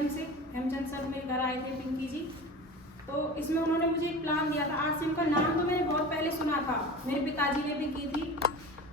M से, Hemchand sir मेरे घर आए थे, पिंकी जी। तो इसमें उन्होंने मुझे एक प्लान दिया था। आरसीएम का नाम तो मैंने बहुत पहले सुना था, मेरे पिताजी ने भी की थी,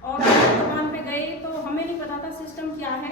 और दुकान पे गए तो हमें नहीं पता था सिस्टम क्या है,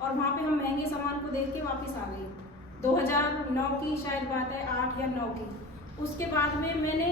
और वहाँ पे हम महंगे सामान को देख के वापस आ गए। 2009 की शायद बात है, 8 या 9 की। उसके बाद में मैंने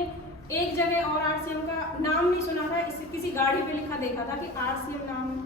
एक जगह और आरसीएम का नाम नहीं सुना था, इसे किसी गाड़ी पे लिखा देखा था कि आरसीएम नाम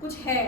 कुछ है।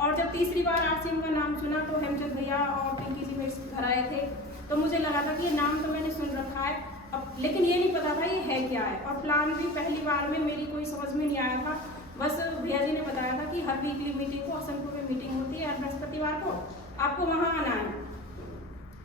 और जब तीसरी बार आरसीएम का नाम सुना तो हेमचंद भैया और पिंकी जी मेरे घर आए थे, तो मुझे लगा था कि ये नाम तो मैंने सुन रखा है अब, लेकिन ये नहीं पता था ये है क्या है। और प्लान भी पहली बार में मेरी कोई समझ में नहीं आया था। बस भैया जी ने बताया था कि हर वीकली मीटिंग को हसनपुर में मीटिंग होती है, हर बृहस्पतिवार को आपको वहाँ आना है।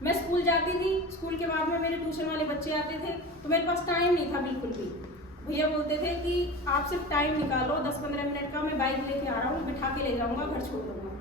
मैं स्कूल जाती थी, स्कूल के बाद में मेरे ट्यूशन वाले बच्चे आते थे, तो मेरे पास टाइम नहीं था बिल्कुल भी। भैया बोलते थे कि आप सिर्फ टाइम निकालो 10-15 मिनट का, मैं बाइक लेके आ रहा हूँ, बिठा के ले जाऊँगा, घर छोड़ दूँगा।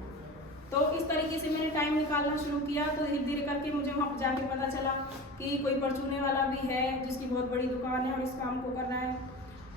तो इस तरीके से मैंने टाइम निकालना शुरू किया। तो धीरे धीरे करके मुझे वहाँ जाके पता चला कि कोई परचूने वाला भी है जिसकी बहुत बड़ी दुकान है और इस काम को कर रहा है।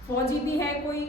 फौजी भी है कोई,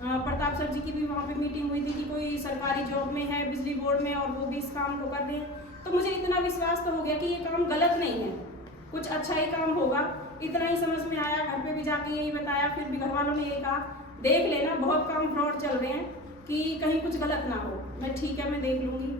प्रताप सर जी की भी वहाँ पे मीटिंग हुई थी कि कोई सरकारी जॉब में है बिजली बोर्ड में, और वो भी इस काम को कर रहे हैं। तो मुझे इतना विश्वास तो हो गया कि ये काम गलत नहीं है, कुछ अच्छा ही काम होगा। इतना ही समझ में आया, घर पे भी जाके यही बताया, फिर भी घर वालों ने यही कहा देख लेना, बहुत काम फ्रॉड चल रहे हैं, कि कहीं कुछ गलत ना हो। मैं ठीक है, मैं देख लूँगी।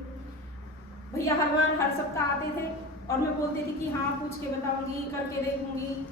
भैया हर सप्ताह आते थे और मैं बोलती थी कि हाँ पूछ के बताऊँगी, करके देखूँगी।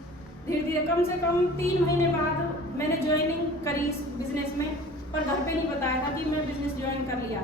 धीरे धीरे कम से कम 3 महीने बाद मैंने ज्वाइनिंग करी इस बिज़नेस में, पर घर पे नहीं बताया था कि मैं बिज़नेस ज्वाइन कर लिया,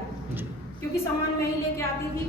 क्योंकि सामान मैं ही लेके आती थी।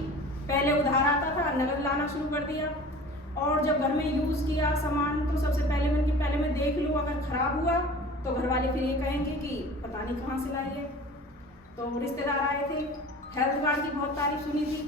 पहले उधार आता था, नगद लाना शुरू कर दिया, और जब घर में यूज़ किया सामान तो सबसे पहले मैं देख लूँ, अगर ख़राब हुआ तो घर वाले फिर ये कहेंगे कि पता नहीं कहाँ से लाई है। तो रिश्तेदार आए थे, हेल्थ कार्ड की बहुत तारीफ सुनी थी,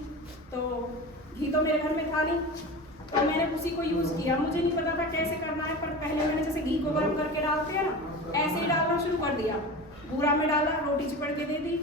तो घी तो मेरे घर में था नहीं, तो मैंने उसी को यूज़ किया। मुझे नहीं पता था कैसे करना है, पर पहले मैंने जैसे घी को गर्म करके डालते हैं ना, ऐसे ही डालना शुरू कर दिया। बूरा में डाला, रोटी चिपड़ के दे दी,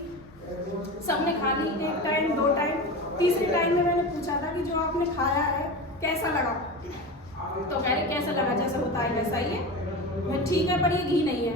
सबने खा ली, 1 टाइम 2 टाइम। तीसरे टाइम में मैंने पूछा था कि जो आपने खाया है कैसा लगा, तो कह रहे कैसा लगा, जैसा होता है वैसा ही है। मैं ठीक है, पर ये घी नहीं है,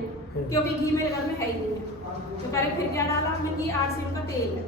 क्योंकि घी मेरे घर में है ही नहीं है। तो कह रहे फिर क्या डाला, मैं घी आरसीएम का तेल है।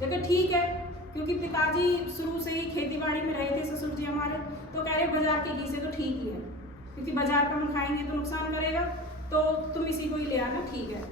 देखिए ठीक है, क्योंकि पिताजी शुरू से ही खेती बाड़ी में रहे थे, ससुर जी हमारे, तो कह रहे बाजार के घी से तो ठीक ही है, क्योंकि बाजार का हम खाएंगे तो नुकसान करेगा, तो तुम इसी को ही ले आना, ठीक है।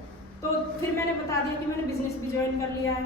तो फिर मैंने बता दिया कि मैंने बिजनेस भी ज्वाइन कर लिया है।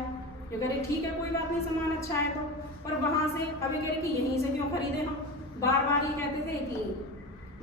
जो कह रहे ठीक है कोई बात नहीं, सामान अच्छा है तो। पर वहाँ से अभी कह रहे कि यहीं से क्यों खरीदे, हम बार बार ये कहते थे कि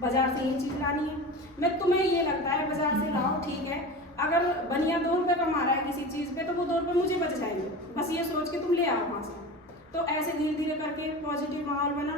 बाजार से ये चीज़ लानी है। मैं तुम्हें ये लगता है बाजार से लाओ, ठीक है, अगर बनिया 2 रुपये कमा रहा है किसी चीज़ पे तो वो 2 रुपये मुझे बच जाएंगे, बस ये सोच के तुम ले आओ वहाँ से। तो ऐसे धीरे धीरे करके पॉजिटिव माहौल बना।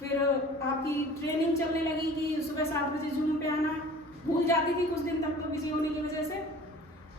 फिर आपकी ट्रेनिंग चलने लगी कि सुबह 7 बजे जूम पे आना है। भूल जाती थी कुछ दिन तक तो बिजी होने की वजह से,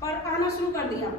पर आना शुरू कर दिया।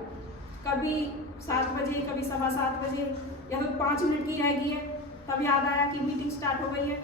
कभी 7 बजे, कभी 7:15 बजे, या तो 5 मिनट की रह गई है तब याद आया कि मीटिंग स्टार्ट हो गई है।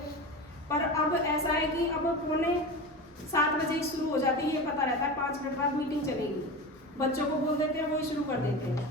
पर अब ऐसा है कि अब 6:45 बजे शुरू हो जाती है, ये पता रहता है 5 मिनट बाद मीटिंग चलेगी। बच्चों को बोल देते हैं, वही शुरू कर देते हैं।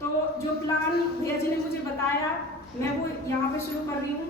तो जो प्लान भैया जी ने मुझे बताया, मैं वो यहाँ पे शुरू कर रही हूँ।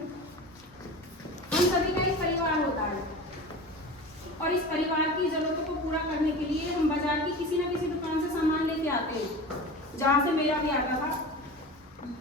हम सभी का एक परिवार होता है, और इस परिवार की जरूरतों को पूरा करने के लिए हम बाजार की किसी न किसी दुकान से सामान लेके आते हैं, जहाँ से मेरा भी आता था।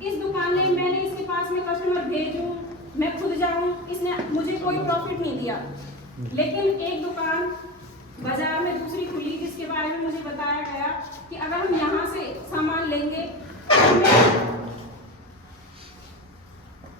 इस दुकान ने, मैंने इसके पास में कस्टमर भेजूं, मैं खुद जाऊं, इसने मुझे कोई प्रॉफिट नहीं दिया। लेकिन एक दुकान बाजार में दूसरी खुली, जिसके बारे में मुझे बताया गया कि अगर हम यहाँ से सामान लेंगे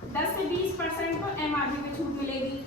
तो 10 से 20% को MRP पे छूट मिलेगी,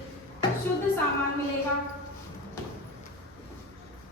शुद्ध सामान मिलेगा,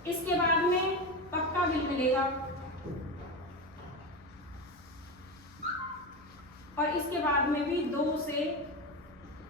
इसके बाद में पक्का बिल मिलेगा, और इसके बाद में भी 2 से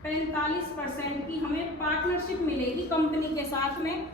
45% की हमें पार्टनरशिप मिलेगी कंपनी के साथ में।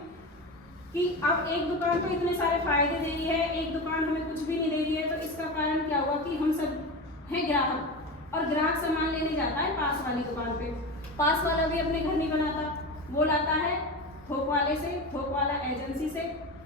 कि अब एक दुकान तो इतने सारे फायदे दे रही है, एक दुकान हमें कुछ भी नहीं दे रही है, तो इसका कारण क्या हुआ कि हम सब हैं ग्राहक, और ग्राहक सामान लेने जाता है पास वाली दुकान पे। पास वाला भी अपने घर नहीं बनाता, वो लाता है थोक वाले से, थोक वाला एजेंसी से,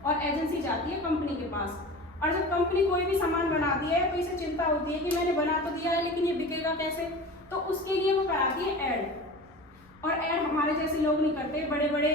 और एजेंसी जाती है कंपनी के पास। और जब कंपनी कोई भी सामान बनाती है तो इसे चिंता होती है कि मैंने बना तो दिया है लेकिन ये बिकेगा कैसे, तो उसके लिए वो कराती है ऐड। और ऐड हमारे जैसे लोग नहीं करते, बड़े बड़े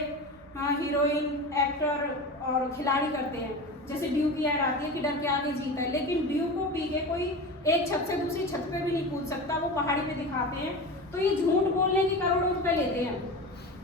हीरोइन, एक्टर और खिलाड़ी करते हैं। जैसे ड्यू की ऐड आती है कि डर के आगे जीत है, लेकिन ड्यू को पी के कोई एक छत से दूसरी छत पे भी नहीं कूद सकता, वो पहाड़ी पे दिखाते हैं। तो ये झूठ बोलने के करोड़ों रुपए लेते हैं।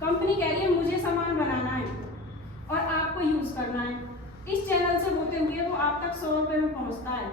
कंपनी कह रही है मुझे सामान बनाना है और आपको यूज करना है। इस चैनल से होते हुए वो आप तक 100 रुपए में पहुंचता है।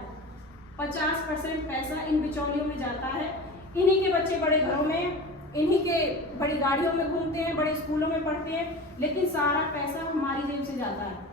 50% पैसा इन बिचौलियों में जाता है। इन्हीं के बच्चे बड़े घरों में, इन्हीं के बड़ी गाड़ियों में घूमते हैं, बड़े स्कूलों में पढ़ते हैं, लेकिन सारा पैसा हमारी जेब से जाता है।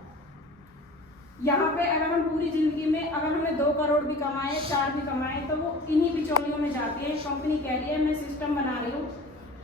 यहाँ पे अगर हम पूरी जिंदगी में अगर हमने 2 करोड़ भी कमाए, 4 भी कमाए, तो वो इन्हीं बिचौलियों में जाते हैं। कंपनी कह रही है मैं सिस्टम बना रही हूँ,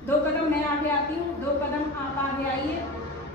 2 कदम मैं आगे आती हूँ, 2 कदम आप आगे आइए।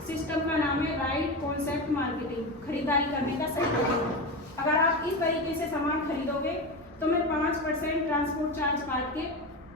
सिस्टम का नाम है राइट कॉन्सेप्ट मार्केटिंग, खरीदारी करने का सही तरीका। अगर आप इस तरीके से सामान खरीदोगे तो मैं 5% ट्रांसपोर्ट चार्ज काट के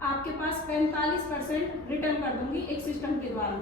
आपके पास 45% रिटर्न कर दूंगी एक सिस्टम के द्वारा।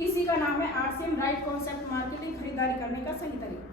इसी का नाम है RCM, राइट कॉन्सेप्ट मार्केटिंग, खरीदारी करने का सही तरीका।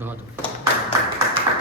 बहुत